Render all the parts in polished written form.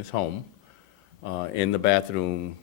his home, in the bathroom,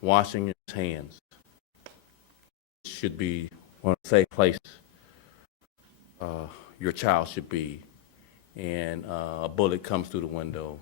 washing his hands. It should be one of the safe places your child should be. And a bullet comes through the window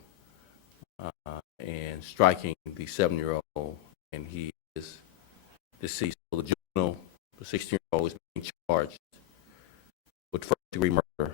and striking the 7-year-old, and he is deceased. So the juvenile, the 16-year-old, is being charged with first-degree murder.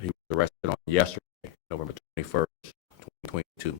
He was arrested on yesterday, November 21st, 2022.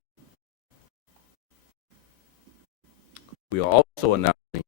We are also announcing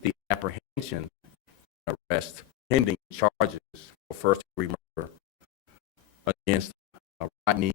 the apprehension and arrest pending charges for first-degree murder against Rodney,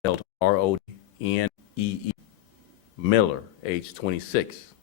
spelled R-O-N-E-E, Miller, age 26.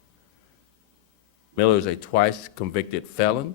Miller is a twice convicted felon,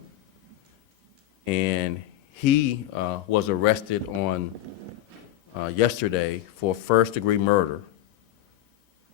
and he was arrested on yesterday for first-degree murder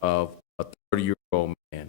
of a 30-year-old man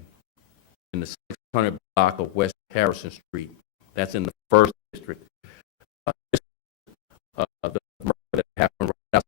in the 600 block of West Harrison Street. That's in the 1st District. The murder that happened right now,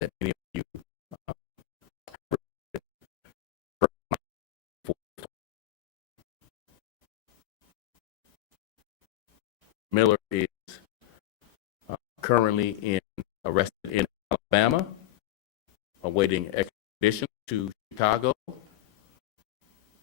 that many of you Miller is currently arrested in Alabama, awaiting extradition to Chicago,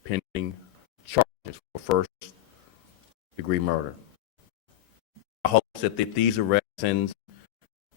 pending charges for first-degree murder. I hope that these arrests send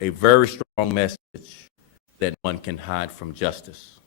a very strong message that one can hide from justice.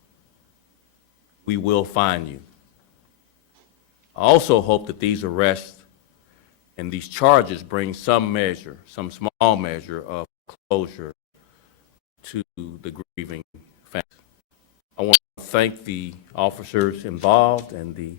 We will find you. I also hope that these arrests and these charges bring some measure, some small measure of closure to the grieving families. I want to thank the officers involved and the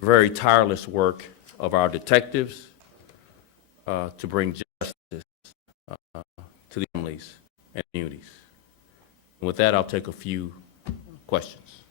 very tireless work of our detectives to bring justice to the families and communities. And with that, I'll take a few questions.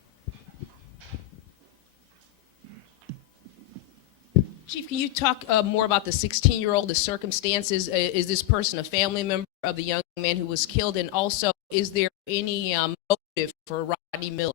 Chief, can you talk more about the 16-year-old, the circumstances? Is this person a family member of the young man who was killed? And also, is there any motive for Rodney Miller?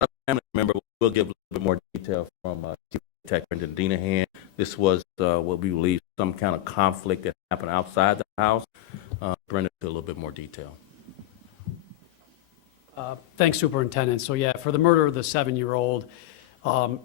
A family member. We'll give a little bit more detail from Chief Detective Brendan Dinahan. This was what we believe some kind of conflict that happened outside the house. Brendan, a little bit more detail. Thanks, Superintendent. So yeah, for the murder of the 7-year-old,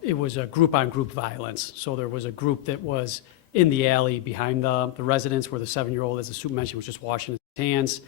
it was a group-on-group violence. So there was a group that was in the alley behind the residence where the 7-year-old, as the Super mentioned, was just washing his hands,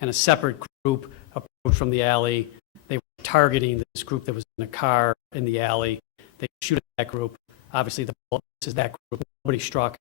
and a separate group approached from the alley. They were targeting this group that was in a car in the alley. They shoot at that group. Obviously, the bullet misses that group. Nobody struck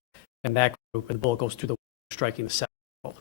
in that group, and the bullet goes through the window, striking the 7-year-old.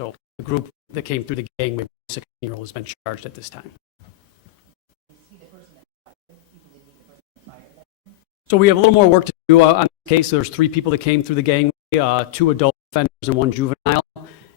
So the group that came through the gangway, the 16-year-old, has been charged at this time. So we have a little more work to do on this case. There's 3 people that came through the gangway, 2 adult offenders and 1 juvenile,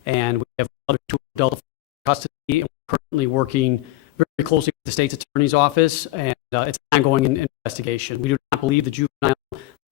and we have other 2 adult offenders in custody, and we're currently working very closely with the state's attorney's office, and it's an ongoing investigation. We do not believe the juvenile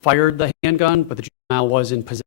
fired the handgun, but the juvenile was in possession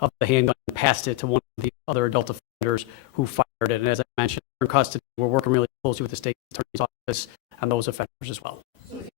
of the handgun and passed it to one of the other adult offenders who fired it. And as I mentioned, we're in custody. We're working really closely with the state's attorney's office on those offenders as well. The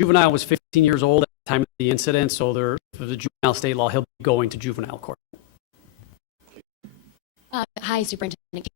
juvenile was 15 years old at the time of the incident, so for the juvenile state law, he'll be going to juvenile court. Hi, Superintendent with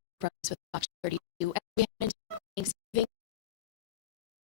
Box 32. As we have been Thanksgiving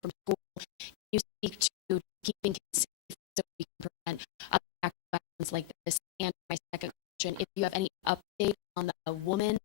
from school, can you speak to keeping kids safe so we can prevent other acts of violence like this? And my second question, if you have any update on the woman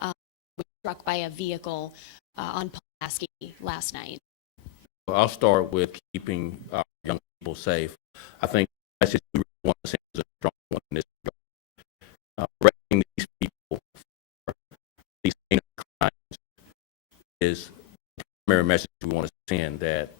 who was struck by a vehicle on Pulaski last night. I'll start with keeping our young people safe. I think the message we really want to send is a strong one in this regard. Arresting these people for these heinous crimes is the primary message we want to send, that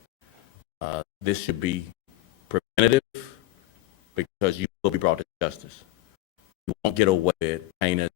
this should be preventative because you will be brought to justice. You won't get away with heinous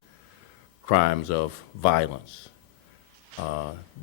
crimes of violence.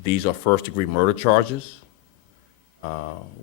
These are first-degree murder charges.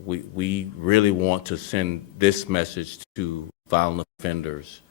We really want to send this message to violent offenders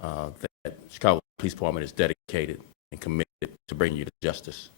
that Chicago Police Department is dedicated and committed to bringing you to justice.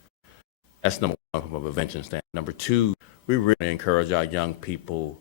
That's number one from a prevention standpoint. Number two, we really encourage our young people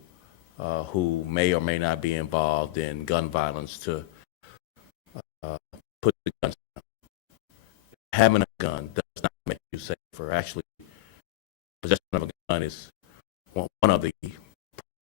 who may or may not be involved in gun violence to put the guns down. Having a gun does not make you safer. Actually, possession of a gun is one of the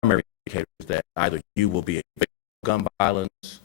primary indicators that either you will be a victim of gun violence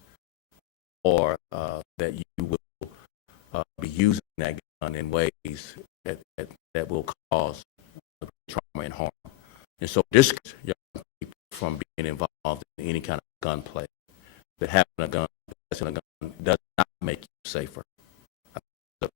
or that you will be using that gun in ways that will cause trauma and harm. And so this young people from being involved in any kind of gun play, that having a gun, possessing a gun does not make you safer. The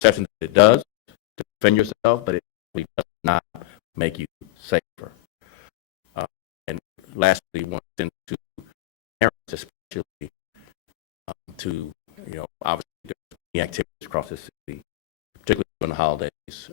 perception that it does to defend yourself, but it really does not make you safer. And lastly, one thing to parents especially, to, obviously there's many activities across the city, particularly during the holidays,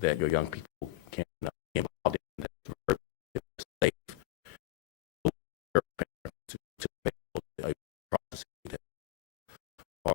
that your young people can be involved in. That's very safe to make a process that are,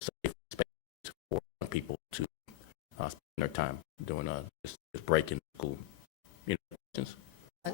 safe spaces for young people to spend their time doing this break in school. Questions? The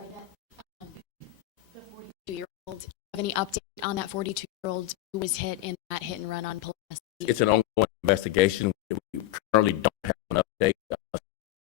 42-year-old, do you have any update on that 42-year-old who was hit in that hit and run on Pulaski? It's an ongoing investigation. We currently don't have an update.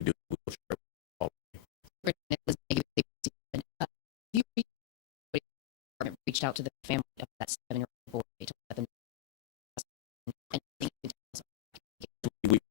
We will share all. It was negatively tested. You reached out to the family of that 7-year-old boy to let them know. Anything you can tell us?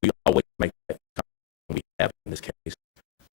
We always make that comment we have in this case.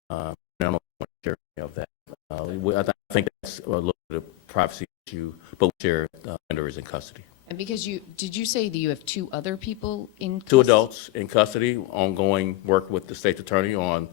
I don't want to share any of that. I think that's a little bit of privacy issue, but we share offender is in custody. And because did you say that you have 2 other people in custody? 2 adults in custody, ongoing work with the state's attorney on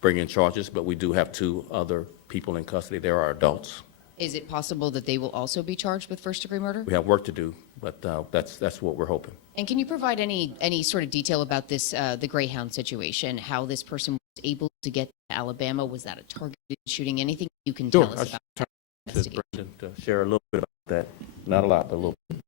bringing charges, but we do have 2 other people in custody. There are adults. Is it possible that they will also be charged with first-degree murder? We have work to do, but that's what we're hoping. And can you provide any sort of detail about this, the Greyhound situation, how this person was able to get to Alabama? Was that a targeted shooting? Anything you can tell us about that To investigation? Brendan to share a little bit about that. Not a lot, but a little bit.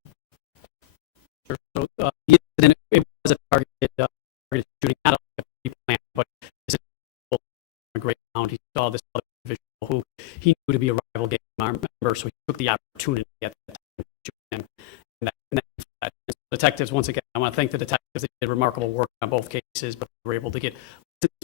So the incident, it was a targeted shooting, not a pre-planned, but it's a great round. He saw this other individual who he knew to be a rival gang member, so he took the opportunity at the time to shoot him. And that, detectives, once again, I want to thank the detectives. They did remarkable work on both cases, but we were able to get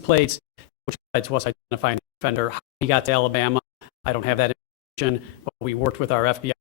plates, which led to us identifying the offender. How he got to Alabama, I don't have that information, but we worked with our FBI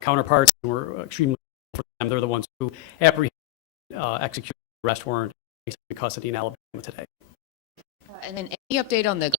counterparts, and we're extremely for them. They're the ones who apprehended, executed the arrest warrant in custody in Alabama today. And then any update on the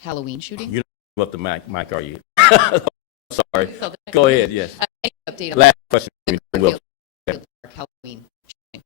Halloween shooting? You don't up the mic, are you? Sorry. Go ahead, yes. Any update on Last question. the Halloween shooting?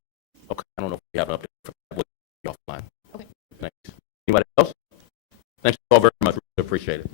Okay, I don't know if we have an update for that. We'll be offline. Okay. Thanks. Anybody else? Thank you all very much. Really appreciate it.